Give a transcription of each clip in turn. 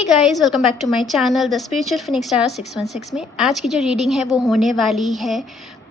Hey guys, welcome back to my channel the spiritual phoenix star 616 में आज की जो रीडिंग है वो होने वाली है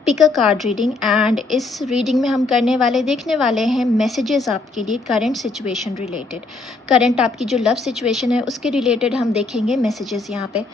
pick a card reading. And इस रीडिंग में हम करने वाले देखने वाले हैं मैसेजेस आपके लिए करंट सिचुएशन रिलेटेड। करंट आपकी जो लव सिचुएशन है उसके रिलेटेड हम देखेंगे मैसेजेस यहाँ पे।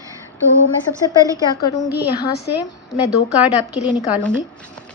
तो मैं सबसे पहले क्या करूँगी, यहाँ से मैं 2 कार्ड आपके लिए निकालूँगी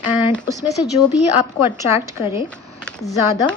एंड उसमें से जो भी आपको अट्रैक्ट करे ज़्यादा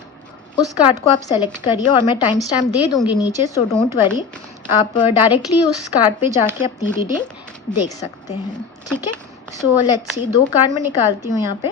उस कार्ड को आप सेलेक्ट करिए और मैं टाइम स्टैम्प दे दूँगी नीचे, सो डोंट वरी, आप डायरेक्टली उस कार्ड पे जाके अपनी रीडिंग देख सकते हैं। ठीक है, सो लेट्स सी। 2 कार्ड मैं निकालती हूँ यहाँ पे,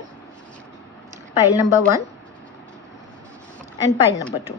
pile number 1 and pile number 2।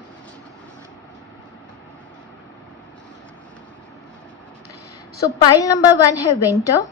So pile number 1 है winter,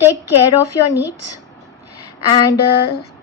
take care of your needs, and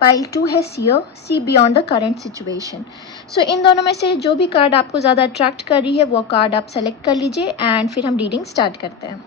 pile 2 है seer, see beyond the current situation. So इन दोनों में से जो भी कार्ड आपको ज़्यादा अट्रैक्ट कर रही है वो कार्ड आप सेलेक्ट कर लीजिए एंड फिर हम रीडिंग स्टार्ट करते हैं।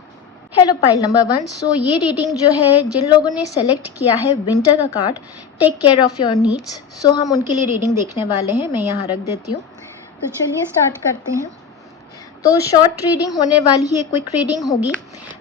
हेलो पाइल नंबर 1, सो ये रीडिंग जो है जिन लोगों ने सेलेक्ट किया है विंटर का card, take care of your needs, so हम उनके लिए रीडिंग देखने वाले हैं। मैं यहाँ रख देती हूँ। तो चलिए स्टार्ट करते हैं। तो शॉर्ट रीडिंग होने वाली है, क्विक रीडिंग होगी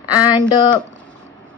एंड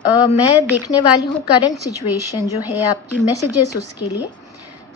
मैं देखने वाली हूँ करंट सिचुएशन जो है आपकी, मैसेजेस उसके लिए।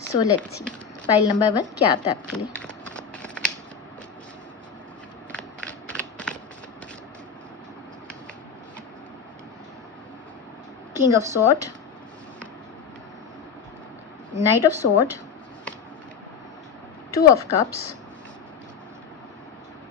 So let's see file number 1 क्या आता है आपके लिए। King of sword, night of sword, 2 of cups,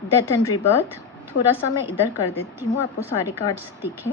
death and rebirth. थोड़ा सा मैं इधर कर देती हूँ आपको सारे कार्ड्स दिखें।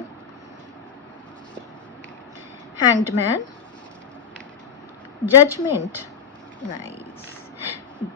Hanged man, judgement, nice,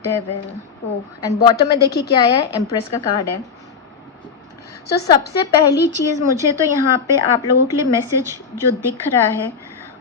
devil, oh, and bottom में देखिए क्या आया है, एम्प्रेस का कार्ड है। सो सबसे पहली चीज़ मुझे तो यहाँ पे आप लोगों के लिए मैसेज जो दिख रहा है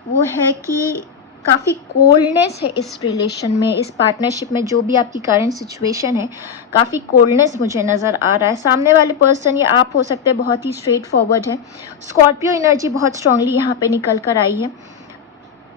वो है कि काफ़ी कोल्डनेस है इस रिलेशन में, इस पार्टनरशिप में। जो भी आपकी करंट सिचुएशन है, काफ़ी कोल्डनेस मुझे नज़र आ रहा है। सामने वाले पर्सन या आप हो सकते हैं बहुत ही स्ट्रेट फॉरवर्ड है। स्कॉर्पियो एनर्जी बहुत स्ट्रांगली यहाँ पे निकल कर आई है।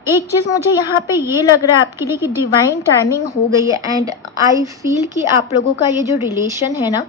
एक चीज़ मुझे यहाँ पे ये लग रहा है आपके लिए कि डिवाइन टाइमिंग हो गई है एंड आई फील कि आप लोगों का ये जो रिलेशन है ना,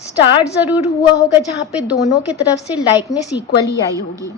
स्टार्ट ज़रूर हुआ होगा जहाँ पे दोनों की तरफ से लाइकनेस इक्वली आई होगी।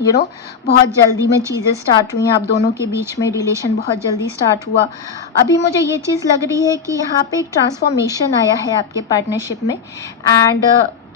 बहुत जल्दी में चीज़ें स्टार्ट हुई, आप दोनों के बीच में रिलेशन बहुत जल्दी स्टार्ट हुआ। अभी मुझे ये चीज़ लग रही है कि यहाँ पे एक ट्रांसफॉर्मेशन आया है आपके पार्टनरशिप में एंड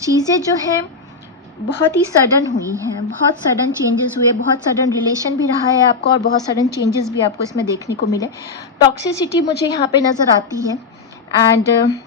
चीज़ें जो हैं बहुत ही सडन हुई हैं, बहुत सडन चेंजेस हुए, बहुत सडन रिलेशन भी रहा है आपका और बहुत सडन चेंजेस भी आपको इसमें देखने को मिले। टॉक्सिसिटी मुझे यहाँ पे नज़र आती है एंड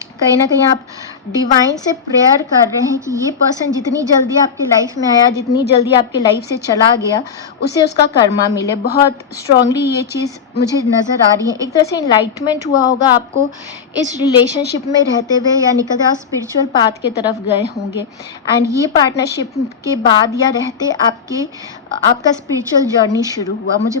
कहीं ना कहीं आप डिवाइन से प्रेयर कर रहे हैं कि ये पर्सन जितनी जल्दी आपकी लाइफ में आया, जितनी जल्दी आपकी लाइफ से चला गया, उसे उसका कर्मा मिले। बहुत स्ट्रांगली ये चीज़ मुझे नज़र आ रही है। एक तरह से इनलाइटमेंट हुआ होगा आपको इस रिलेशनशिप में रहते हुए या निकलते आप स्पिरिचुअल पाथ के तरफ गए होंगे एंड ये पार्टनरशिप के बाद या रहते आपका स्पिरिचुअल जर्नी शुरू हुआ। मुझे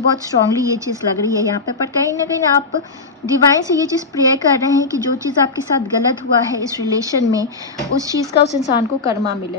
बहुत स्ट्रांगली ये चीज़ लग रही है यहाँ पे। पर कहीं ना कहीं आप डिवाइन से ये चीज़ प्रेयर कर रहे हैं कि जो चीज़ आपके साथ गलत हुआ है इस रिलेशन में, उस चीज़ का उस इंसान को कर्मा मिले।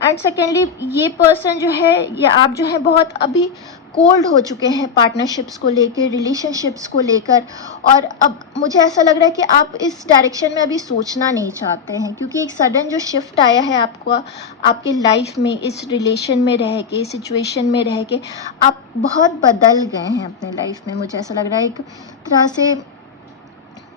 एंड सेकेंडली ये पर्सन जो है या आप जो है बहुत अभी कोल्ड हो चुके हैं पार्टनरशिप्स को लेकर, रिलेशनशिप्स को लेकर, और अब मुझे ऐसा लग रहा है कि आप इस डायरेक्शन में अभी सोचना नहीं चाहते हैं क्योंकि एक सडन जो शिफ्ट आया है आपको आपके लाइफ में, इस रिलेशन में रह के, इस सिचुएशन में रह के आप बहुत बदल गए हैं अपने लाइफ में। मुझे ऐसा लग रहा है एक तरह से,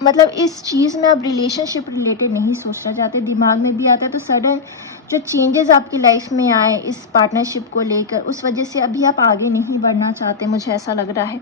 मतलब इस चीज़ में आप रिलेशनशिप रिलेटेड नहीं सोचना चाहते, दिमाग में भी आता है तो सडन जो चेंजेस आपकी लाइफ में आए इस पार्टनरशिप को लेकर, उस वजह से अभी आप आगे नहीं बढ़ना चाहते, मुझे ऐसा लग रहा है।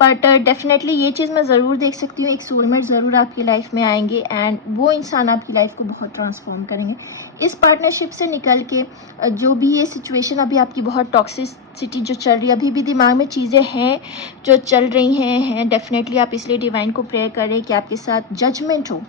बट डेफिनेटली ये चीज़ मैं ज़रूर देख सकती हूँ, एक सोलमेट ज़रूर आपकी लाइफ में आएंगे एंड वो इंसान आपकी लाइफ को बहुत ट्रांसफॉर्म करेंगे। इस पार्टनरशिप से निकल के जो भी ये सिचुएशन अभी आपकी बहुत टॉक्सिसिटी जो चल रही है, अभी भी दिमाग में चीज़ें हैं जो चल रही हैं डेफिनेटली आप इसलिए डिवाइन को प्रेयर करें कि आपके साथ जजमेंट हो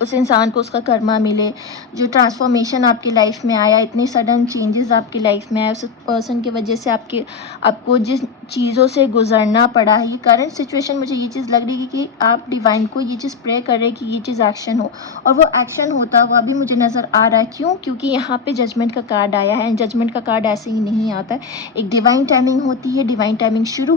उस इंसान को उसका कर्मा मिले, जो ट्रांसफॉर्मेशन आपकी लाइफ में आया, इतने सडन चेंजेस आपकी लाइफ में आए, उस पर्सन की वजह से आपको जिस चीज़ों से गुजरना पड़ा है, ये करंट सिचुएशन मुझे ये चीज़ लग रही है कि आप डिवाइन को ये चीज़ प्रे कर रहे हैं कि ये चीज़ एक्शन हो, और वो एक्शन होता हुआ भी मुझे नज़र आ रहा है। क्यों? क्योंकि यहाँ पे जजमेंट का कार्ड आया है, एंड जजमेंट का कार्ड ऐसे ही नहीं आता है, एक डिवाइन टाइमिंग होती है, डिवाइन टाइमिंग शुरू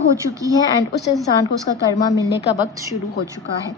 हो चुकी है, एंड उस इंसान को उसका कर्मा मिलने का वक्त शुरू हो चुका है।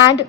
एंड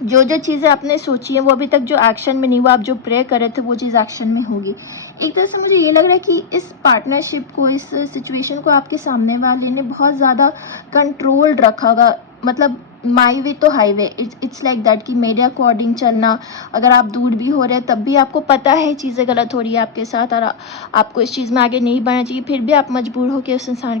जो जो चीज़ें आपने सोची हैं वो अभी तक जो एक्शन में नहीं हुआ, आप जो प्रे कर रहे थे वो चीज़ एक्शन में होगी। एक तरह से मुझे ये लग रहा है कि इस पार्टनरशिप को, इस सिचुएशन को आपके सामने वाले ने बहुत ज़्यादा कंट्रोल्ड रखा होगा। मतलब माई वे तो हाईवे, इट्स लाइक दैट कि मेरे अकॉर्डिंग चलना। अगर आप दूर भी हो रहे हैं तब भी आपको पता है चीज़ें गलत हो रही है आपके साथ, और आपको इस चीज़ में आगे नहीं बढ़ना चाहिए, फिर भी आप मजबूर हो के उस इंसान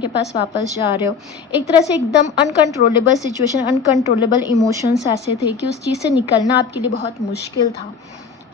के पास वापस जा रहे हो। एक तरह से एकदम अनकंट्रोलेबल सिचुएशन, अनकंट्रोलेबल इमोशंस ऐसे थे कि उस चीज़ से निकलना आपके लिए बहुत मुश्किल था।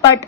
बट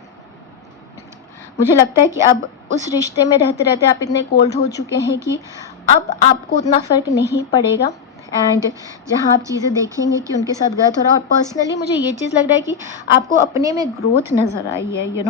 मुझे लगता है कि अब उस रिश्ते में रहते रहते आप इतने कोल्ड हो चुके हैं कि अब आपको उतना फ़र्क नहीं पड़ेगा। एंड जहाँ आप चीज़ें देखेंगे कि उनके साथ गलत हो रहा है, और पर्सनली मुझे ये चीज़ लग रहा है कि आपको अपने में ग्रोथ नज़र आई है,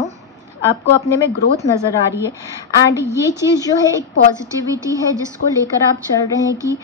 आपको अपने में ग्रोथ नज़र आ रही है। एंड ये चीज़ जो है एक पॉजिटिविटी है जिसको लेकर आप चल रहे हैं कि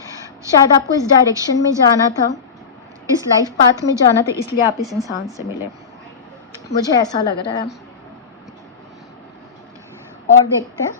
शायद आपको इस डायरेक्शन में जाना था, इस लाइफ पाथ में जाना था, इसलिए आप इस इंसान से मिले, मुझे ऐसा लग रहा है। और देखते हैं,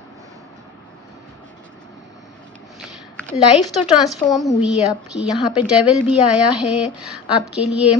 लाइफ तो ट्रांसफॉर्म हुई है आपकी। यहाँ पे डेविल भी आया है आपके लिए,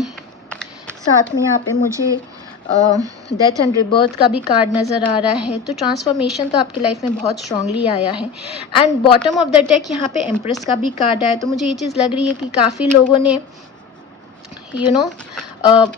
साथ में यहाँ पे मुझे डेथ एंड रिबर्थ का भी कार्ड नज़र आ रहा है। तो ट्रांसफॉर्मेशन तो आपकी लाइफ में बहुत स्ट्रांगली आया है। And bottom of the deck यहाँ पे एम्प्रेस का भी कार्ड आया। तो मुझे ये चीज़ लग रही है कि काफ़ी लोगों ने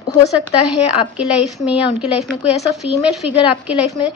हो सकता है आपकी लाइफ में या उनकी लाइफ में कोई ऐसा फीमेल फिगर आपकी लाइफ में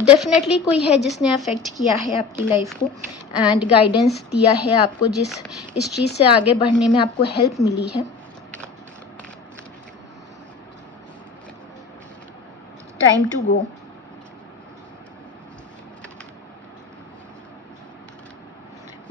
डेफिनेटली कोई है जिसने अफेक्ट किया है आपकी लाइफ को, एंड गाइडेंस दिया है आपको, इस चीज़ से आगे बढ़ने में आपको हेल्प मिली है। Time to go,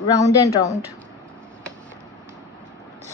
round and round,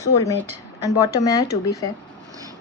soulmate, and bottom में आया टू बी फेयर।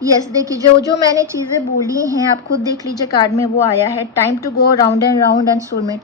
यस, देखिए जो मैंने चीज़ें बोली हैं आप खुद देख लीजिए, कार्ड में वो आया है time to go, round and soulmate.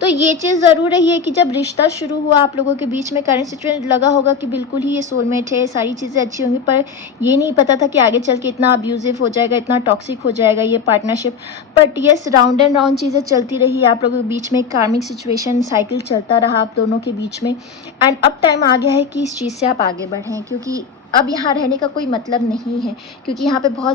तो ये चीज़ ज़रूर रही है कि जब रिश्ता शुरू हुआ आप लोगों के बीच में, करंट सिचुएशन लगा होगा कि बिल्कुल ही ये सोलमेट है, सारी चीज़ें अच्छी होंगी, पर ये नहीं पता था कि आगे चल के इतना अब्यूजिव हो जाएगा, इतना टॉक्सिक हो जाएगा ये partnership. But yes, round and round चीज़ें चलती रही आप लोगों के बीच में, कार्मिक सिचुएशन साइकिल चलता रहा आप दोनों के बीच में। एंड अब टाइम आ गया है कि इस चीज़ से आप आगे बढ़ें, क्योंकि अब यहाँ रहने का कोई मतलब नहीं है, क्योंकि यहाँ पे बहुत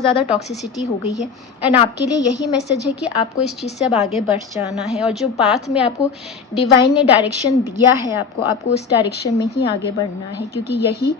ज़्यादा टॉक्सिसिटी हो गई है। एंड आपके लिए यही मैसेज है कि आपको इस चीज़ से अब आगे बढ़ जाना है, और जो पाथ में आपको डिवाइन ने डायरेक्शन दिया है आपको उस डायरेक्शन में ही आगे बढ़ना है, क्योंकि यही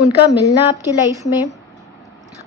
उनका मिलना आपके लाइफ में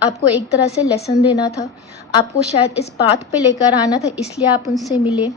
आपको एक तरह से लेसन देना था, आपको शायद इस पाथ पे लेकर आना था, इसलिए आप उनसे मिले।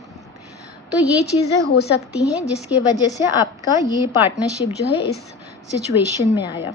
तो ये चीज़ें हो सकती हैं जिसकी वजह से आपका ये पार्टनरशिप जो है इस सिचुएशन में आया।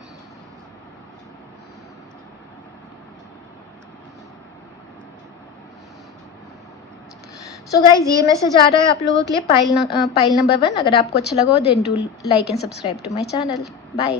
सो गाइज, ये मैसेज आ रहा है आप लोगों के लिए पाइल नंबर 1। अगर आपको अच्छा लगा हो then do like and subscribe to my channel. Bye.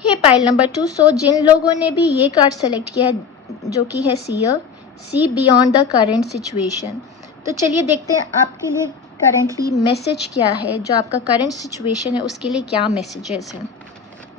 Hey pile number 2। So जिन लोगों ने भी ये कार्ड सेलेक्ट किया है जो कि है seer, see beyond the current situation, तो चलिए देखते हैं आपके लिए करेंटली मैसेज क्या है, जो आपका करंट सिचुएशन है उसके लिए क्या मैसेजेस हैं,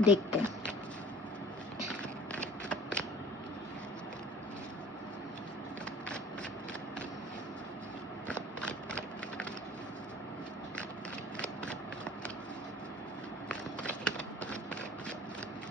देखते हैं।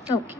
Okay,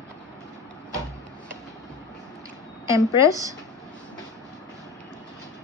empress,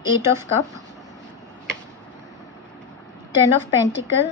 8 of cup, 10 of pentacle,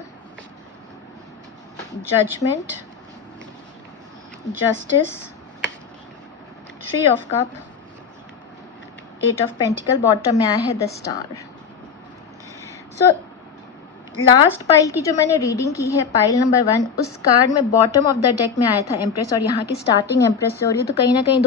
judgement, justice, 3 of cup, 8 of pentacle, bottom में आया है the star. So last pile की जो मैंने रीडिंग की है, पाइल नंबर 1, उस कार्ड में बॉटम ऑफ द डेक में आया था एम्प्रेस, और यहाँ की स्टार्टिंग एम्प्रेस से हो रही है, तो कहीं ना कहीं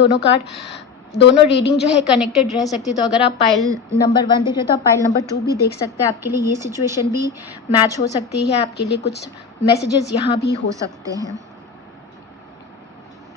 दोनों रीडिंग जो है कनेक्टेड रह सकती है। तो अगर आप पाइल नंबर 1 देख रहे हो तो आप पाइल नंबर 2 भी देख सकते हैं, आपके लिए ये सिचुएशन भी मैच हो सकती है, आपके लिए कुछ मैसेजेस यहाँ भी हो सकते हैं,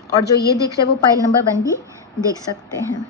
और जो ये देख रहे हैं वो पाइल नंबर 1 भी देख सकते हैं।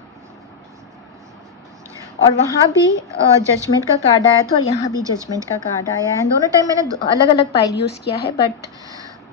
और वहाँ भी जजमेंट का कार्ड आया था और यहाँ भी जजमेंट का कार्ड आया है। दोनों टाइम मैंने अलग अलग पाइल यूज़ किया है, बट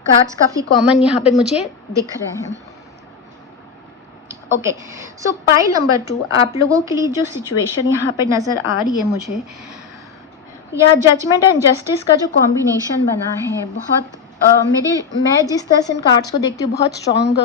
कार्ड्स काफ़ी कॉमन यहाँ पे मुझे दिख रहे हैं। ओके, सो पाइल नंबर 2, आप लोगों के लिए जो सिचुएशन यहाँ पे नज़र आ रही है मुझे, या जजमेंट एंड जस्टिस का जो कॉम्बिनेशन बना है, बहुत मैं जिस तरह से इन कार्ड्स को देखती हूँ बहुत स्ट्रॉन्ग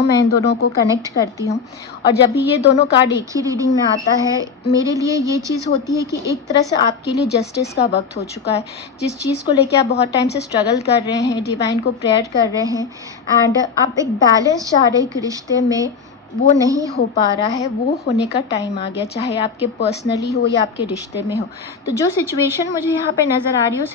मैं इन दोनों को कनेक्ट करती हूँ। और जब भी ये दोनों कार्ड एक ही रीडिंग में आता है, मेरे लिए ये चीज़ होती है कि एक तरह से आपके लिए जस्टिस का वक्त हो चुका है। जिस चीज़ को लेके आप बहुत टाइम से स्ट्रगल कर रहे हैं, डिवाइन को प्रेयर कर रहे हैं, एंड आप एक बैलेंस चाह रहे हैं कि रिश्ते में, वो नहीं हो पा रहा है, वो होने का टाइम आ गया, चाहे आपके पर्सनली हो या आपके रिश्ते में हो। तो जो सिचुएशन मुझे यहाँ पे नज़र आ रही है, उस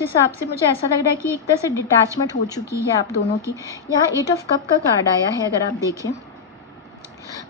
हिसाब से मुझे ऐसा लग रहा है कि एक तरह से डिटैचमेंट हो चुकी है आप दोनों की। यहाँ 8 ऑफ कप का कार्ड आया है, अगर आप देखें,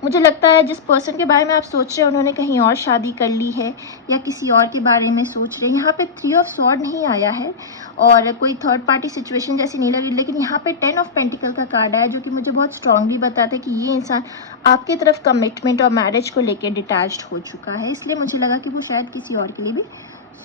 मुझे लगता है जिस पर्सन के बारे में आप सोच रहे हैं उन्होंने कहीं और शादी कर ली है या किसी और के बारे में सोच रहे हैं। यहाँ पे 3 ऑफ स्वॉर्ड नहीं आया है और कोई थर्ड पार्टी सिचुएशन जैसी नहीं लगी, लेकिन यहाँ पे 10 ऑफ पेंटिकल का कार्ड आया, जो कि मुझे बहुत स्ट्रांगली बताता है कि ये इंसान आपकी तरफ कमिटमेंट और मैरिज को लेकर डिटैच्ड हो चुका है। इसलिए मुझे लगा कि वो शायद किसी और के लिए भी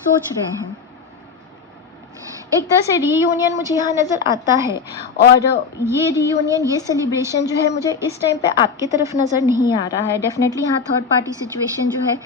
सोच रहे हैं। एक तरह से रीयूनियन मुझे यहाँ नज़र आता है, और ये रीयूनियन, ये सेलिब्रेशन जो है, मुझे इस टाइम पे आपके तरफ नज़र नहीं आ रहा है। डेफिनेटली यहाँ थर्ड पार्टी सिचुएशन जो है,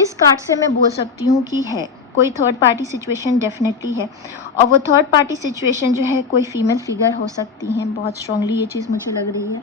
इस कार्ड से मैं बोल सकती हूँ कि है, कोई थर्ड पार्टी सिचुएशन डेफिनेटली है। और वो थर्ड पार्टी सिचुएशन जो है कोई फीमेल फिगर हो सकती है, बहुत स्ट्रांगली ये चीज़ मुझे लग रही है।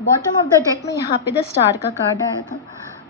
बॉटम ऑफ द डेक में यहाँ पे द स्टार का कार्ड आया था,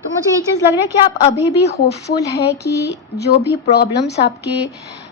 तो मुझे ये चीज़ लग रहा है कि आप अभी भी होपफुल हैं कि जो भी प्रॉब्लम्स आपके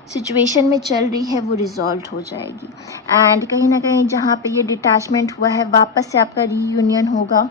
सिचुएशन में चल रही है वो रिजॉल्व हो जाएगी, एंड कहीं ना कहीं जहाँ पे ये डिटैचमेंट हुआ है वापस से आपका रीयूनियन होगा,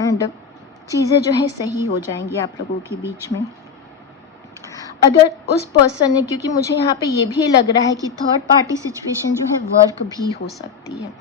एंड चीज़ें जो है सही हो जाएंगी आप लोगों के बीच में। अगर उस पर्सन ने, क्योंकि मुझे यहाँ पे ये भी लग रहा है कि थर्ड पार्टी सिचुएशन जो है वर्क भी हो सकती है।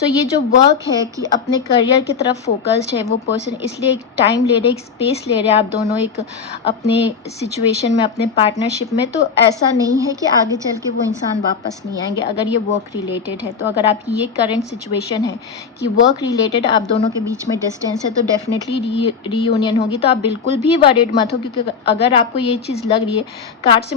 सो ये जो वर्क है कि अपने करियर की तरफ फोकस्ड है वो पर्सन, इसलिए एक टाइम ले रहे, एक स्पेस ले रहे हैं आप दोनों एक अपने सिचुएशन में, अपने पार्टनरशिप में। तो ऐसा नहीं है कि आगे चल के वो इंसान वापस नहीं आएंगे अगर ये वर्क रिलेटेड है। तो अगर आपकी ये करंट सिचुएशन है कि वर्क रिलेटेड आप दोनों के बीच में डिस्टेंस है, तो डेफिनेटली रीयूनियन होगी। तो आप बिल्कुल भी वरीड मत हो, क्योंकि अगर आपको ये चीज़ लग रही है, कार्ड से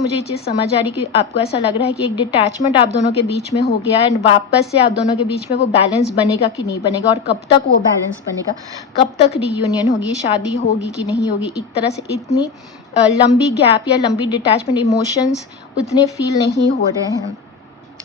मुझे ये चीज़ समझ आ रही कि आपको ऐसा लग रहा है कि एक डिटैचमेंट आप दोनों के बीच में हो गया, एंड वापस से आप दोनों के बीच में वो बैलेंस बनेगा कि नहीं बनेगा, और कब तक वो बैलेंस बनेगा, कब तक रीयूनियन होगी, शादी होगी कि नहीं होगी। एक तरह से इतनी लंबी गैप या लंबी डिटैचमेंट, इमोशंस उतने फील नहीं हो रहे हैं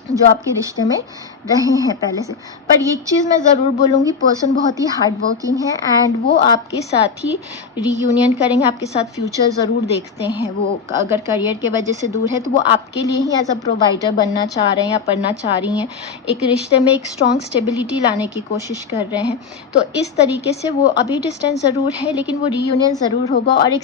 जो आपके रिश्ते में रहे हैं पहले से। पर एक चीज़ मैं ज़रूर बोलूँगी, पर्सन बहुत ही हार्ड वर्किंग है, एंड वो आपके साथ ही रीयूनियन करेंगे, आपके साथ फ्यूचर ज़रूर देखते हैं। वो अगर करियर के वजह से दूर है तो वो आपके लिए ही एज अ प्रोवाइडर बनना चाह रहे हैं या बनना चाह रही हैं, एक रिश्ते में एक स्ट्रॉन्ग स्टेबिलिटी लाने की कोशिश कर रहे हैं। तो इस तरीके से वो अभी डिस्टेंस ज़रूर है, लेकिन वो रीयूनियन ज़रूर होगा और एक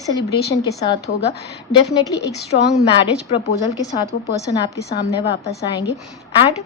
सेलिब्रेशन के साथ होगा। डेफिनेटली एक स्ट्रॉन्ग मैरिज प्रपोजल के साथ वो पर्सन आपके सामने वापस आएंगे, एंड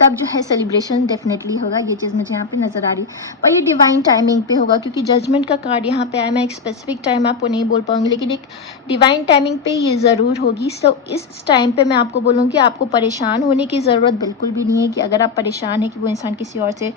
तब जो है सेलिब्रेशन डेफिनेटली होगा। ये चीज़ मुझे यहाँ पे नज़र आ रही है। पर ये डिवाइन टाइमिंग पे होगा, क्योंकि जजमेंट का कार्ड यहाँ पे आया। मैं एक स्पेसिफिक टाइम आपको नहीं बोल पाऊंगी, लेकिन एक डिवाइन टाइमिंग पे ये ज़रूर होगी। सो इस टाइम पे मैं आपको बोलूँगी कि आपको परेशान होने की ज़रूरत बिल्कुल भी नहीं है। कि अगर आप परेशान हैं कि वो इंसान किसी और से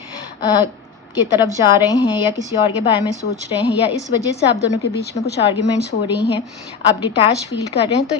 के तरफ जा रहे हैं या किसी और के बारे में सोच रहे हैं, या इस वजह से आप दोनों के बीच में कुछ आर्ग्यूमेंट्स हो रही हैं, आप डिटैच फील कर रहे हैं, तो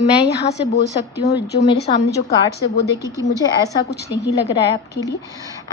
मैं यहाँ से बोल सकती हूँ, जो मेरे सामने जो कार्ड्स है वो देखिए कि मुझे ऐसा कुछ नहीं लग रहा है आपके लिए,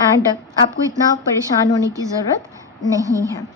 एंड आपको इतना परेशान होने की ज़रूरत नहीं है।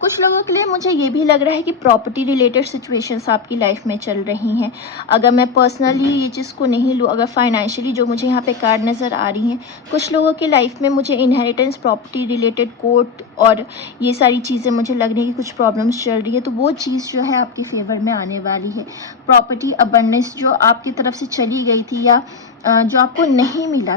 कुछ लोगों के लिए मुझे ये भी लग रहा है कि प्रॉपर्टी रिलेटेड सिचुएशंस आपकी लाइफ में चल रही हैं। अगर मैं पर्सनली ये चीज़ को नहीं लूँ, अगर फाइनेंशियली जो मुझे यहाँ पे कार्ड नज़र आ रही हैं, कुछ लोगों की लाइफ में मुझे इनहेरिटेंस, प्रॉपर्टी रिलेटेड कोर्ट और ये सारी चीज़ें मुझे लग रही है कि कुछ प्रॉब्लम्स चल रही है। तो वो चीज़ जो है आपके फेवर में आने वाली है। प्रॉपर्टी अबंडेंस जो आपकी तरफ से चली गई थी, या जो आपको नहीं मिला,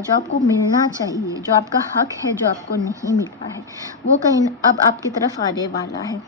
जो आपको मिलना चाहिए, जो आपका हक है, जो आपको नहीं मिला है, वो कहीं अब आपकी तरफ आने वाला है।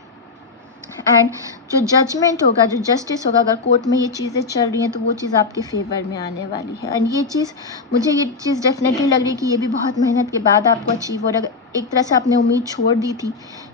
एंड जो जजमेंट होगा, जो जस्टिस होगा, अगर कोर्ट में ये चीज़ें चल रही हैं तो वो चीज़ आपके फेवर में आने वाली है। एंड ये चीज़ मुझे डेफिनेटली लग रही है कि ये भी बहुत मेहनत के बाद आपको अचीव हो रहा है। एक तरह से आपने उम्मीद छोड़ दी थी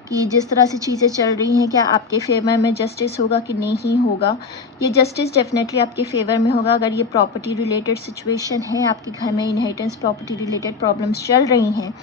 कि जिस तरह से चीज़ें चल रही हैं, क्या आपके फेवर में जस्टिस होगा कि नहीं होगा। ये जस्टिस डेफिनेटली आपके फेवर में होगा। अगर ये प्रॉपर्टी रिलेटेड सिचुएशन है, आपके घर में इनहेरिटेंस, प्रॉपर्टी रिलेटेड प्रॉब्लम्स चल रही हैं,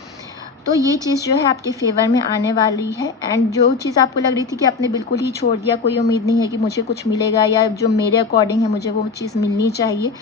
तो ये चीज़ जो है आपके फेवर में आने वाली है। एंड जो चीज़ आपको लग रही थी कि आपने बिल्कुल ही छोड़ दिया, कोई उम्मीद नहीं है कि मुझे कुछ मिलेगा या जो मेरे अकॉर्डिंग है मुझे वो चीज़ मिलनी चाहिए,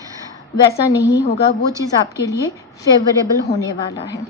वैसा नहीं होगा। वो चीज़ आपके लिए फेवरेबल होने वाला है।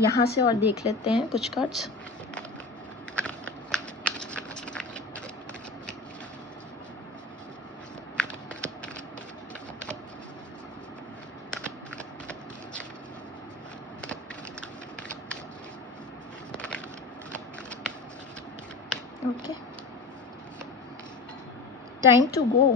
यहाँ से और देख लेते हैं कुछ cards. Okay, time to go.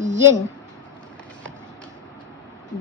Yin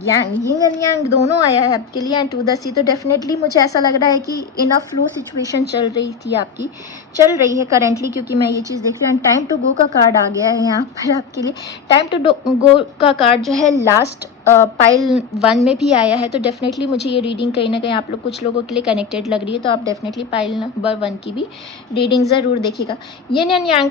yang, yin and yang दोनों आया है आपके लिए। एंड टू द सी, तो डेफिनेटली मुझे ऐसा लग रहा है कि इनफ फ्लो सिचुएशन चल रही थी आपकी, चल रही है करेंटली, क्योंकि मैं ये चीज़ देख रही हूँ। एंड टाइम टू गो का कार्ड आ गया है यहाँ पर आपके लिए। टाइम टू गो का कार्ड जो है लास्ट पाइल 1 में भी आया है। तो डेफिनेटली मुझे ये रीडिंग कहीं ना कहीं आप लोग कुछ लोगों के लिए कनेक्टेड लग रही है, तो आप डेफिनेटली पाइल नंबर 1 की भी रीडिंग ज़रूर देखिएगा। यिन एंड यांग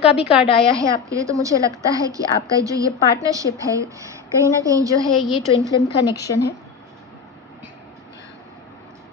का भी कार्ड आया है आपके लिए। तो मुझे लगता है कि आपका जो ये पार्टनरशिप है कहीं ना कहीं जो है ये ट्विन फ्लेम कनेक्शन है।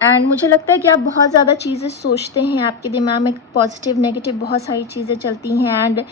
एंड मुझे लगता है कि आप बहुत ज़्यादा चीज़ें सोचते हैं, आपके दिमाग में पॉजिटिव नेगेटिव बहुत सारी चीज़ें चलती हैं। एंड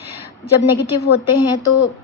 जब नेगेटिव होते हैं तो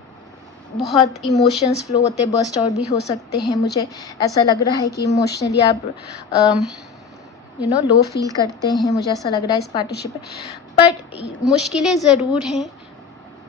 बहुत इमोशंस फ्लो होते हैं, बर्स्ट आउट भी हो सकते हैं। मुझे ऐसा लग रहा है कि इमोशनली आप लो फील करते हैं, मुझे ऐसा लग रहा है इस पार्टनरशिप में। बट मुश्किलें ज़रूर हैं,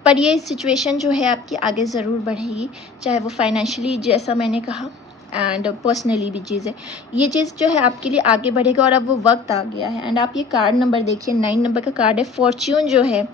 पर ये सिचुएशन जो है आपकी आगे ज़रूर बढ़ेगी, चाहे वो फाइनेंशियली जैसा मैंने कहा एंड पर्सनली भी चीज़ें, ये चीज़ जो है आपके लिए आगे बढ़ेगा। और अब वो वक्त आ गया है। एंड आप ये कार्ड नंबर देखिए, 9 नंबर का कार्ड है। फॉर्च्यून जो है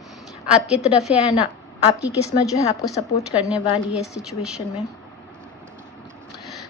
आपकी तरफ है एंड आपकी किस्मत जो है आपको सपोर्ट करने वाली है इस सिचुएशन में।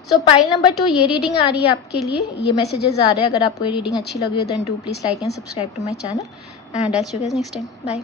सो पाइल नंबर 2 ये रीडिंग आ रही है आपके लिए, ये मैसेजेस आ रहे हैं। अगर आपको ये रीडिंग अच्छी लगी हो then do please like and subscribe to my channel and I see you guys next time. Bye.